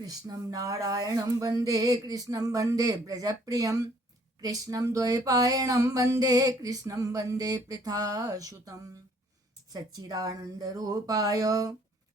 कृष्णं नारायणं वन्दे कृष्णं वन्दे ब्रजप्रियं कृष्णं द्वैपायनं वन्दे कृष्णं वन्दे पृथासुतं सच्चिदानन्दरूपाय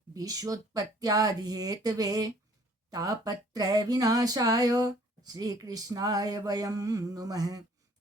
विश्वोत्पत्त्यादिहेतवे तापत्रयविनाशाय श्रीकृष्णाय वयं नुमः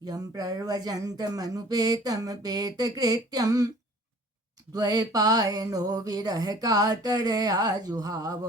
यं प्रव्रजन्तमनुपेतमपेतकृत्यं द्वैपायनो विरहकातरया जुहाव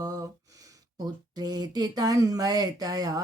पुत्रेति तन्मयतया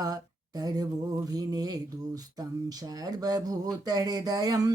तर्वोऽभिनेदुस्तं सर्वभूतहृदयं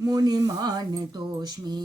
मुनिमानतोऽस्मि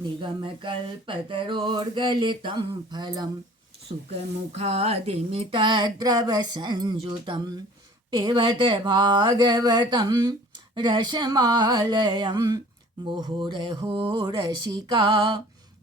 निगमकल्पतरोर्गलितं फलं सुखमुखादिमितद्रवसंयुतं पिबत भागवतं रसमालयं मुहुरहो रसिका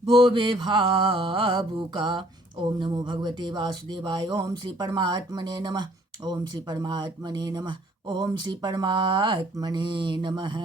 भुवि भावुका। ओम नमो भगवते वासुदेवाय। ओम श्री परमात्मने नमः। ओम श्री परमात्मने नमः। ओम श्री परमात्मने नमः।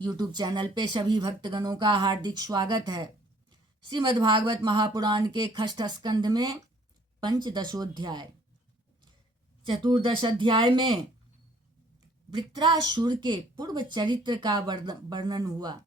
यूट्यूब चैनल पे सभी भक्तगणों का हार्दिक स्वागत है। श्रीमद् भागवत महापुराण के खष्ठ स्कंध में पंचदशोध्याय चतुर्दश अध्याय में वृत्रासुर के पूर्व चरित्र का वर्णन हुआ,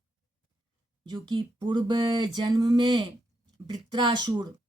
जो कि पूर्व जन्म में वृत्रासुर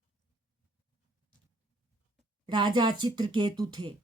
राजा चित्रकेतु थे।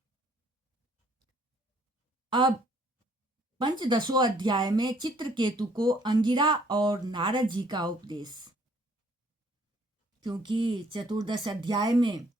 अब पंचदशों अध्याय में चित्रकेतु को अंगिरा और नारद जी का उपदेश, क्योंकि चतुर्दश अध्याय में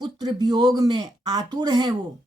पुत्र वियोग में आतुर है वो,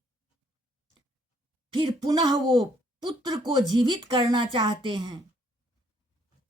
फिर पुनः वो पुत्र को जीवित करना चाहते हैं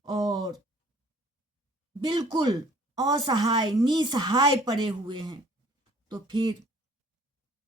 और बिल्कुल असहाय निसहाय पड़े हुए हैं। तो फिर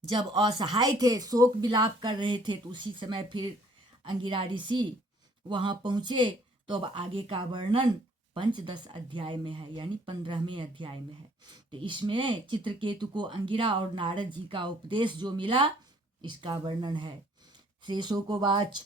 जब असहाय थे, शोक विलाप कर रहे थे, तो उसी समय फिर अंगिरा ऋषि वहां पहुंचे। तो अब आगे का वर्णन पंचदश अध्याय में है, यानी 15वें अध्याय में है। तो इसमें चित्रकेतु को अंगिरा और नारद जी का उपदेश जो मिला, इसका वर्णन है। शेषोकोवाच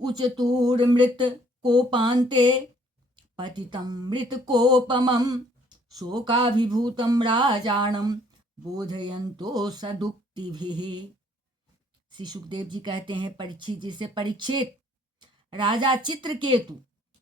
उचतुर्मृत कोपान्ते पतितं मृतकोपमं शोकाभिभूतं राजानं बोधयन्तो सदुक्तिभिः। श्री सुखदेव जी कहते हैं परीक्षित जी से, परीक्षित, राजा चित्रकेतु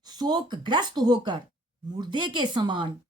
शोकग्रस्त होकर मुर्दे के समान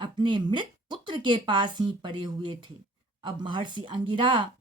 अपने मृत पुत्र के पास ही पड़े हुए थे। अब महर्षि अंगिरा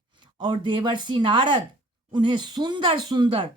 और देवर्षि नारद उन्हें सुंदर सुंदर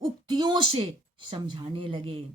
उक्तियों से समझाने लगे।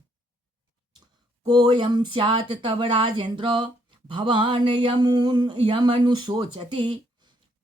कोयम स्यात् तव राजेन्द्र भवान यमनुशोचति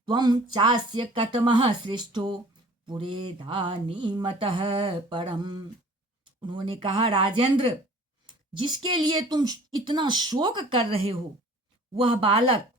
त्वं चास्य कतमः सृष्टो पुरेदानीमतः परम। उन्होंने कहा, राजेंद्र, जिसके लिए तुम इतना शोक कर रहे हो, वह बालक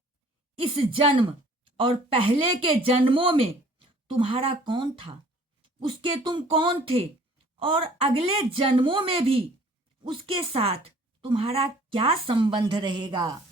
इस जन्म और पहले के जन्मों में तुम्हारा कौन था, उसके तुम कौन थे, और अगले जन्मों में भी उसके साथ तुम्हारा क्या संबंध रहेगा।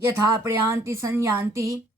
यथा प्रयान्ति संयान्ति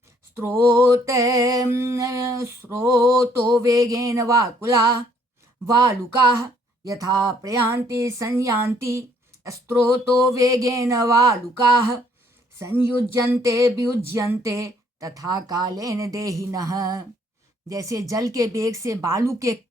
स्रोतो वेगेन वाकुला वालुकाः यथा प्रयान्ति संयान्ति स्रोतो वेगेन वालुकाः संयुज्यन्ते वियुज्यन्ते तथा कालेन देहिनः। जैसे जल के वेग से बालू के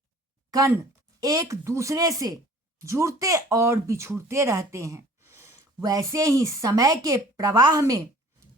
कण एक दूसरे से जुड़ते और बिछुड़ते रहते हैं, वैसे ही समय के प्रवाह में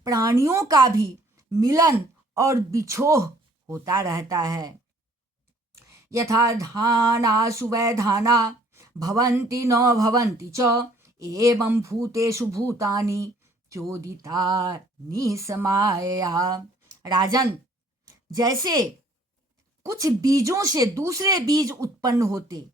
प्राणियों का भी मिलन और बिछोह होता रहता है। यथा धाना सुवैधाना भवन्ति न भवन्ति च एवं भूतेषु भूतानि चोदितानि समाया। राजन, जैसे कुछ बीजों से दूसरे बीज उत्पन्न होते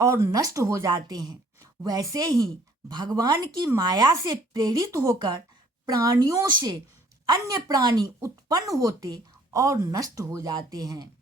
और नष्ट हो जाते हैं, वैसे ही भगवान की माया से प्रेरित होकर प्राणियों से अन्य प्राणी उत्पन्न होते और नष्ट हो जाते हैं।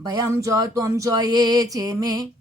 वयं च त्वं च ये चेमे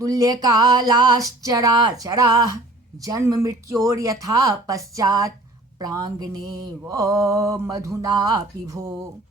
तुल्यकालाश्चराचराः जन्म मृत्योर्यथा पश्चात् प्राङ्गने वो मधुना पिभो।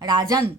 राजन,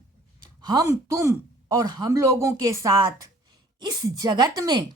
हम, तुम और हम लोगों के साथ इस जगत में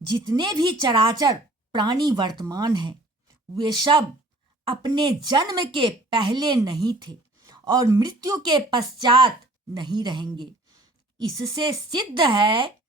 जितने भी चराचर प्राणी वर्तमान हैं, वे सब अपने जन्म के पहले नहीं थे और मृत्यु के पश्चात नहीं रहेंगे। इससे सिद्ध है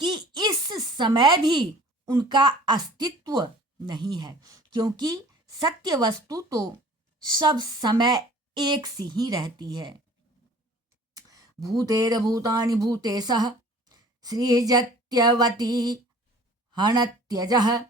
कि इस समय भी उनका अस्तित्व नहीं है, क्योंकि सत्य वस्तु तो सब समय एक सी ही रहती है। भूतेर्भूतानि भूतेशः सृजत्यवती हनत्यजः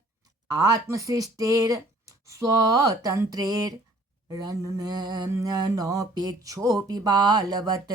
आत्मसृष्टेर स्वतंत्रेरनपेक्षोऽपि बालवत्।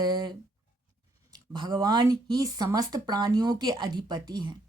भगवान ही समस्त प्राणियों के अधिपति हैं।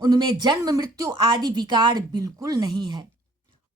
उनमें जन्म मृत्यु आदि विकार बिल्कुल नहीं है।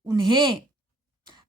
उन्हें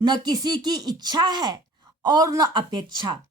न किसी की इच्छा है और न अपेक्षा।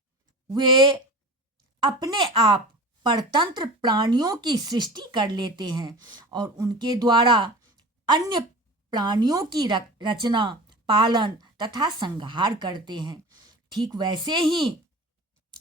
वे अपने आप परतंत्र प्राणियों की सृष्टि कर लेते हैं और उनके द्वारा अन्य प्राणियों की रचना, पालन तथा संहार करते हैं। ठीक वैसे ही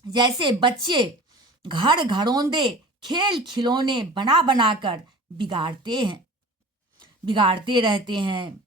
जैसे बच्चे घर घरौंदे खेल खिलौने बना बनाकर बिगाड़ते रहते हैं।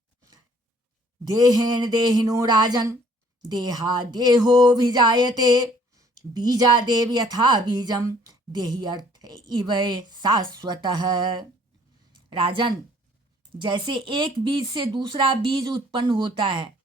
देहेन देहिनो राजन देहा देहो विजायते बीजादेव यथा बीजम देहि अर्थ इव शाश्वतः। राजन, जैसे एक बीज से दूसरा बीज उत्पन्न होता है,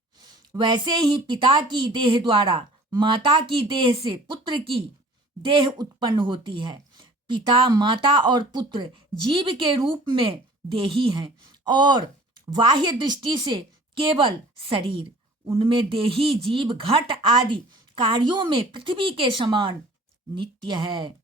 वैसे ही पिता की देह द्वारा माता की देह से पुत्र की देह उत्पन्न होती है। पिता, माता और पुत्र जीव के रूप में देही हैं और बाह्य दृष्टि से केवल शरीर। उनमें देही जीव घट आदि कार्यों में पृथ्वी के समान नित्य है।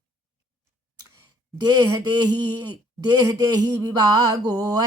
देह देही विभागो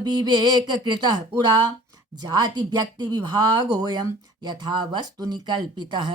विवेक कृतः पुरा जाति व्यक्ति विभागोयम यथा वस्तु निकल्पितः।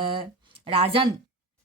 राजन,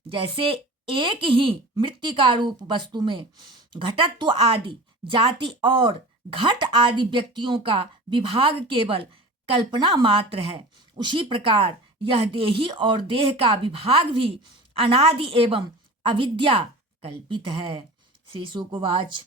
जैसे एक ही मृत्तिका रूप वस्तु में घटत्व आदि जाति और घट आदि व्यक्तियों का विभाग केवल कल्पना मात्र है, उसी प्रकार यह देही और देह का विभाग भी अनादि एवं अविद्या कल्पित है। श्री शुक उवाच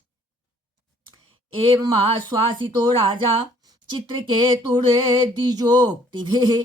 एवमाश्वासितो राजा चित्रकेतुर्द्विजोक्तिभिः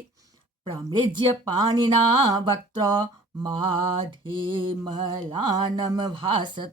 प्रमृज्य पाणिना वक्त्र माधेमलानम भासत।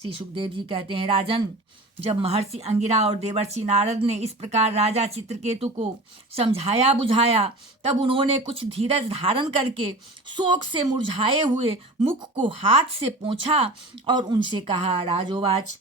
श्री सुखदेव जी कहते हैं, राजन, जब महर्षि अंगिरा और देवर्षि नारद ने इस प्रकार राजा चित्रकेतु को समझाया बुझाया, तब उन्होंने कुछ धीरज धारण करके शोक से मुरझाए हुए मुख को हाथ से पोंछा और उनसे कहा, राजोवाच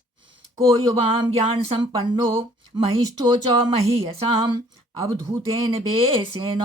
को युवाम ज्ञान संपन्नो महिष्ठो च महीयसाम अवधूतेन बेसेन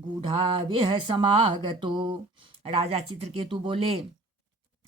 गूढ़ा विह समागतो। राजा चित्रकेतु बोले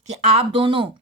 कि आप दोनों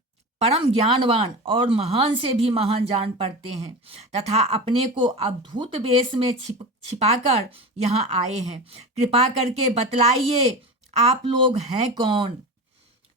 परम ज्ञानवान और महान से भी महान जान पड़ते हैं तथा अपने को अवधूत वेश में छिपाकर यहाँ आए हैं। कृपा करके बतलाइए, आप लोग हैं कौन?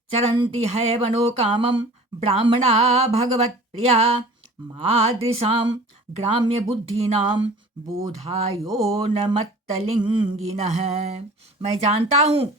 चरंती है वनो कामम ब्राह्मणा भगवत प्रिया मादृशाम ग्राम्य बुद्धिनाम बोधायो न मत्तलिंगिनः। मैं जानता हूँ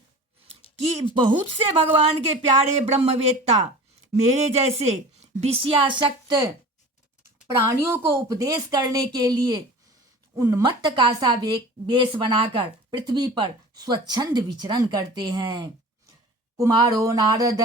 कि बहुत से भगवान के प्यारे ब्रह्मवेत्ता मेरे जैसे विषयासक्त प्राणियों को उपदेश करने के लिए उन्मत्त कासा वेश बनाकर पृथ्वी पर स्वच्छंद विचरण करते हैं। कुमारो नारद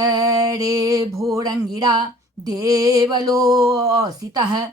रे भोरंगिरा देवलो असितः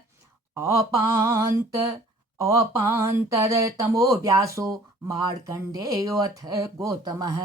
अपांतर तमो व्यासो मार्कंडेयो अथ गौतमः।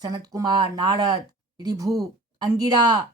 सनत कुमार, नारद, ऋभु, अंगिरा,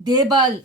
देवल,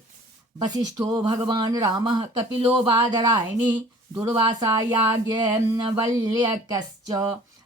वशिष्ठो भगवान रामः कपिलो बादरायणी दुर्वासा याज्ञवल्क्यश्च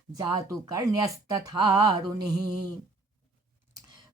जातु कर्ण्यस्तथारुणिः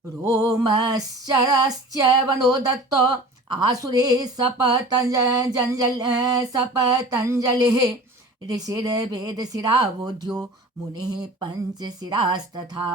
रोमश्चरश्च वनो दत्तो आसुरे सपतंजलिः ऋषिर्वेदशिरावोध्यो मुनिः पंचशिरास्तथा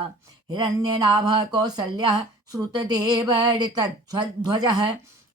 हिरण्यनाभः कौसल्यः श्रुतदेवऋतध्वजः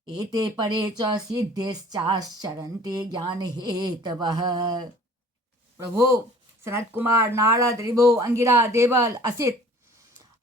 एते परे च सिद्धेश्चाश्चरन्ते ज्ञानहेतवः। प्रभु, सनत कुमार, नारद, ऋभु, अंगिरा, देवल, असित,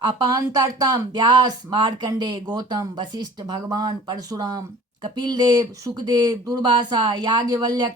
अपांतरतम, व्यास, मार्कंडे, गौतम, वशिष्ठ, भगवान परशुराम, कपिल देव, सुखदेव, दुर्वासा, याज्ञवल्क्य,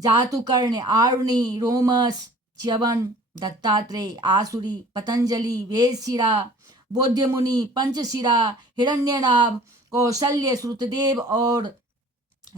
जातुकर्ण, आरुणि, रोमस, च्यवन, दत्तात्रेय, आसुरी, पतंजलि, वेदशिरा, बोध्यमुनि, पंचशिरा, हिरण्यनाभ, कौशल्य, श्रुतदेव और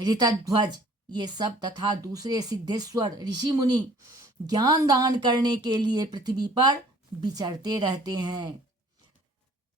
ऋतध्वज, ये सब तथा दूसरे सिद्धेश्वर ऋषि मुनि ज्ञान दान करने के लिए पृथ्वी पर विचरते रहते हैं।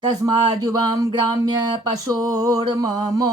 तस्माद्युवां ग्राम्य पशोर्मम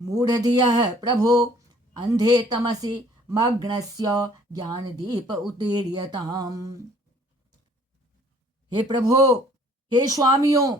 मूढ़धियः प्रभो अंधे तमसि मग्नस्य ज्ञान दीप उदीर्यताम्। हे प्रभो, हे स्वामियों,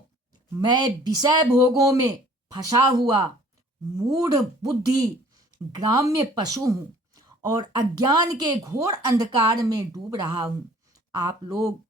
मैं विषय भोगों में फंसा हुआ मूढ़ बुद्धि ग्राम्य पशु हूँ और अज्ञान के घोर अंधकार में डूब रहा हूँ। आप लोग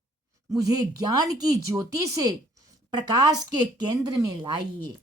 मुझे ज्ञान की ज्योति से प्रकाश के केंद्र में लाइए।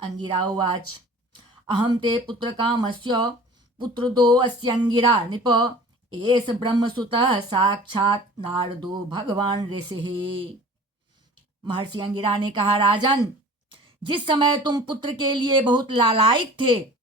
अंगिरा उवाच अहम ते पुत्र कामस्य पुत्रदो अस्यंगिरा नृप एष ब्रह्मसुतः साक्षात नारदो भगवान ऋषिः। महर्षि अंगिरा ने कहा, राजन, जिस समय तुम पुत्र के लिए बहुत लालायित थे,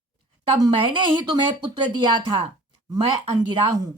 तब मैंने ही तुम्हें पुत्र दिया था। मैं अंगिरा हूं।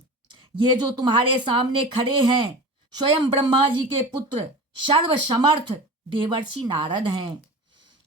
ये जो तुम्हारे सामने खड़े हैं स्वयं ब्रह्मा जी के पुत्र सर्वसमर्थ देवर्षि नारद हैं।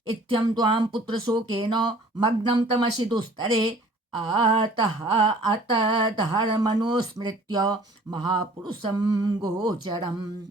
इत्यं त्वां पुत्र शोकेन मग्नं तमसि दुस्तरे अतः अतधर्मनुस्मृत्य महापुरुषं गोचरम।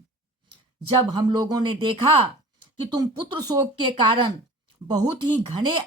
जब हम लोगों ने देखा कि तुम पुत्र शोक के कारण बहुत ही घने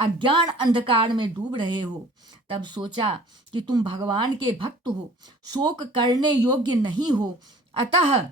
अज्ञान अंधकार में डूब रहे हो, तब सोचा कि तुम भगवान के भक्त हो, शोक करने योग्य नहीं हो, अतः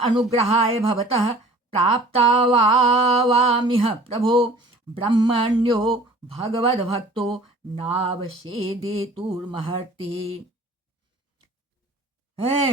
अनुग्रहाय भवतः प्राप्तावामिह प्रभो ब्रह्मण्यो भगवद भक्तो नावशेदेतुर्महर्ति।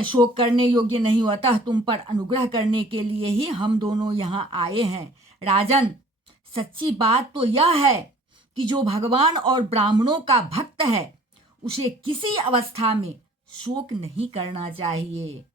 शोक करने योग्य नहीं हो, अतः तुम पर अनुग्रह करने के लिए ही हम दोनों यहाँ आए हैं। राजन, सच्ची बात तो यह है कि जो भगवान और ब्राह्मणों का भक्त है उसे किसी अवस्था में शोक नहीं करना चाहिए।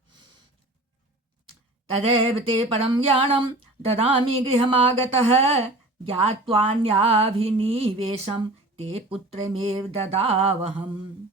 तदेव ते परम ज्ञानम ददामि गृहमागतः ज्ञात्वान्याभिनिवेशम ते पुत्रमेव ददावहम।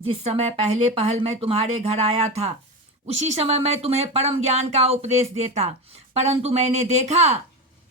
जिस समय पहले पहल मैं तुम्हारे घर आया था, उसी समय मैं तुम्हें परम ज्ञान का उपदेश देता, परंतु मैंने देखा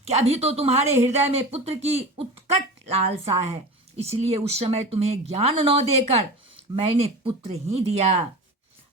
कि अभी तो तुम्हारे हृदय में पुत्र की उत्कट लालसा है, इसलिए उस समय तुम्हें ज्ञान न देकर मैंने पुत्र ही दिया।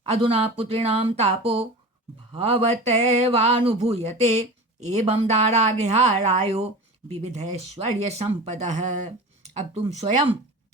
अधुना पुत्रिणाम तापो भवतैवानुभूयते एवं दारागृहारायो विविधैश्वर्य संपदः। अब तुम स्वयं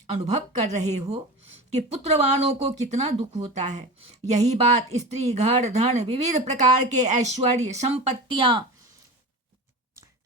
अनुभव कर रहे हो कि पुत्रवानों को कितना दुख होता है। यही बात स्त्री, घर, धन, विविध प्रकार के ऐश्वर्य, संपत्तियां,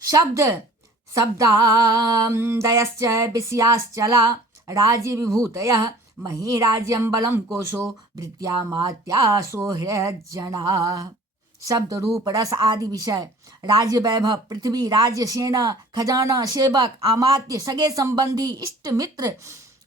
शब्द, शब्दादयश्च विषयाश्चला राज्य विभूतयः मही राज्यं बलं कोशो भृत्या मात्यासो हृजना। शब्द, रूप, रस आदि विषय, राज्य वैभव, पृथ्वी, राज्य, सेना, खजाना, सेवक, अमात्य, सगे संबंधी, इष्ट मित्र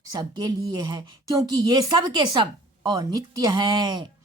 सबके लिए है, क्योंकि ये सब के सब अनित्य हैं।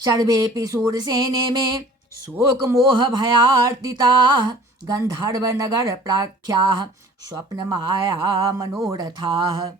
सर्वेपि शूरसेने में शोक मोह भयार्तिताः गंधर्व नगर प्राख्याः स्वप्न माया मनोरथाः।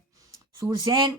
शूरसेन,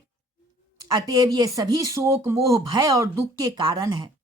अतएव ये सभी शोक मोह भय और दुख के कारण है,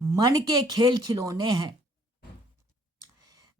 मन के खेल खिलौने हैं।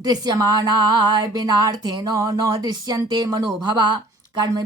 दृश्यमाना बिनार्थेन न दृश्यन्ते मनोभवा कर्म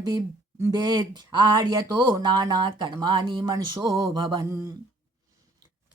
वेद्यार्यतो नाना कर्माणि मनसो भवन।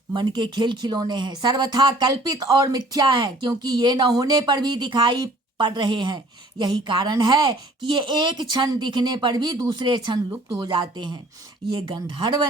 मन के खेल खिलौने हैं, सर्वथा कल्पित और मिथ्या हैं, क्योंकि ये न होने पर भी दिखाई पड़ रहे हैं। यही कारण है कि ये एक क्षण दिखने पर भी दूसरे क्षण लुप्त हो जाते हैं। ये गंधर्व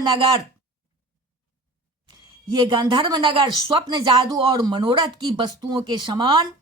नगर स्वप्न, जादू और मनोरथ की वस्तुओं के समान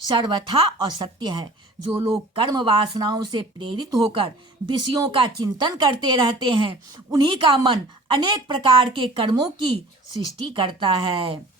सर्वथा असत्य है। जो लोग कर्म वासनाओं से प्रेरित होकर विषयों का चिंतन करते रहते हैं, उन्हीं का मन अनेक प्रकार के कर्मों की सृष्टि करता है।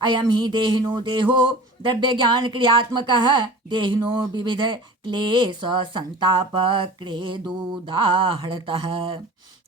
अयम ही देहिनो देहो द्रव्य ज्ञान क्रियात्मकः देहिनो विविध क्लेश संताप क्रेदुदाहरतः।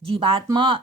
जीवात्मा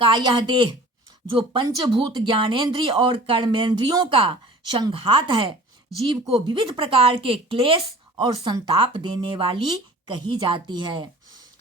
का यह देह जो पंचभूत ज्ञानेंद्रिय और कर्मेंद्रियों का संघात है, जीव को विविध प्रकार के क्लेश और संताप देने वाली कही जाती है।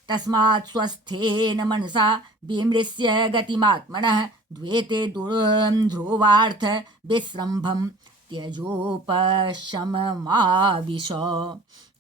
तस्मात् स्वस्थेन मनसा विमृश्य गतिमात्मनः द्वैते ध्रुवार्थ विश्रम्भम त्यजोपशममाविश।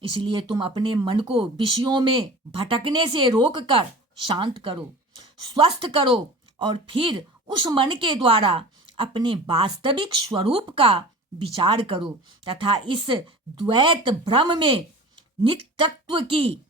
इसलिए तुम अपने मन को विषयों में भटकने से रोककर शांत करो, स्वस्थ करो और फिर उस मन के द्वारा अपने वास्तविक स्वरूप का विचार करो तथा इस द्वैत भ्रम में नित्यत्व की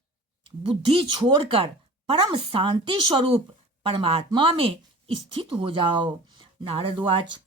बुद्धि छोड़कर परम शांति स्वरूप परमात्मा में स्थित हो जाओ। नारदवाच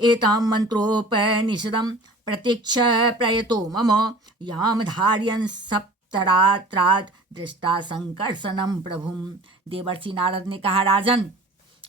एतां मंत्रोपनिषदं प्रतीक्ष प्रयतो मम याम धार्यन् सप्तरात्रात् दृष्टा संकर्षणं प्रभुम। देवर्षि नारद ने कहा, राजन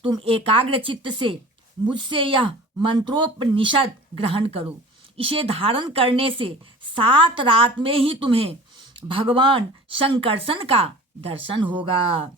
तुम एकाग्र चित्त से मुझसे यह मंत्रोपनिषद ग्रहण करो। इसे धारण करने से 7 रात में ही तुम्हें भगवान शंकरसन का दर्शन होगा।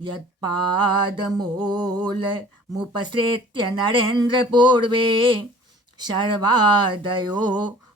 यत्पादमूल मुपसृत्य नरेन्द्र पूर्वे सर्वादयो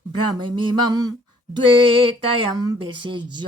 भ्रममिमं द्वैतयं विसृज्य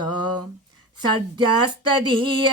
सद्यस्तदीय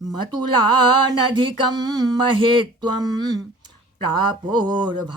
मतुलानधिकं महेत्वं प्रापोर्भवानपि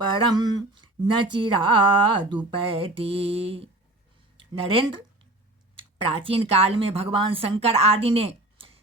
परं न चिरादुपैति। नरेंद्र, प्राचीन काल में भगवान शंकर आदि ने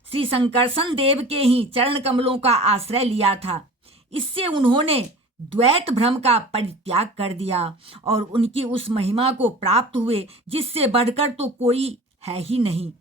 श्री शंकरसन देव के ही चरण कमलों का आश्रय लिया था। इससे उन्होंने द्वैत भ्रम का परित्याग कर दिया और उनकी उस महिमा को प्राप्त हुए जिससे बढ़कर तो कोई है ही नहीं,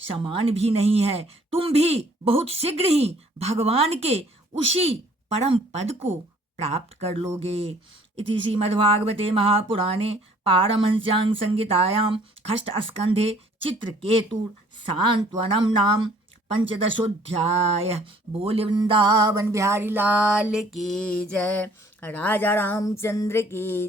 समान भी नहीं है। तुम भी बहुत शीघ्र ही भगवान के उसी परम पद को प्राप्त कर लोगे। इति श्रीमद्भागवते महापुराणे पारमहंस्यां संहितायां षष्ठ स्कंधे चित्रकेतुर सांत्वनम नाम 15ोऽध्याय। बोल वृंदावन बिहारी लाल की जय, राजा रामचंद्र की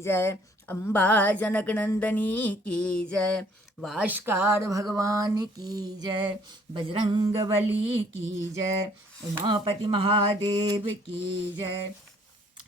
जय, अम्बा जनक नंदनी की जय, वाष्कार भगवान की जय, बजरंग बली की जय, उमापति महादेव की जय,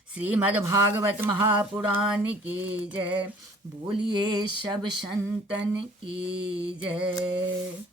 श्रीमद्भागवत महापुराण की जय। बोलिए सब संतन की जय।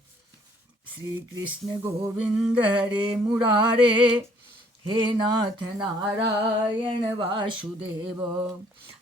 श्री कृष्ण गोविंद हरे मुरारे, हे नाथ नारायण वासुदेव,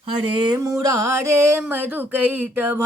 हरे मुरारे मधुकैटभारे,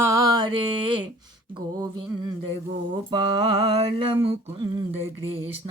गोविंद गोपाल मुकुंद कृष्ण,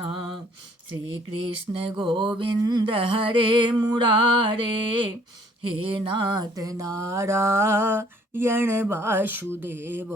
श्री कृष्ण गोविंद हरे मुरारे, हे नाथ नारायण वासुदेव,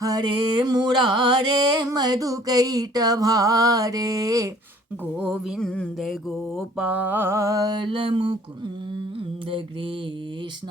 हरे मुरारे मधुकैटभारे, गोविंद गोपाल मुकुंद कृष्ण।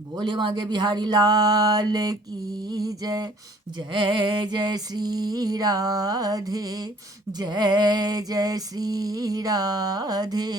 बोले मागे बिहारी लाल की जय। जय जय श्री राधे, जय जय श्री राधे।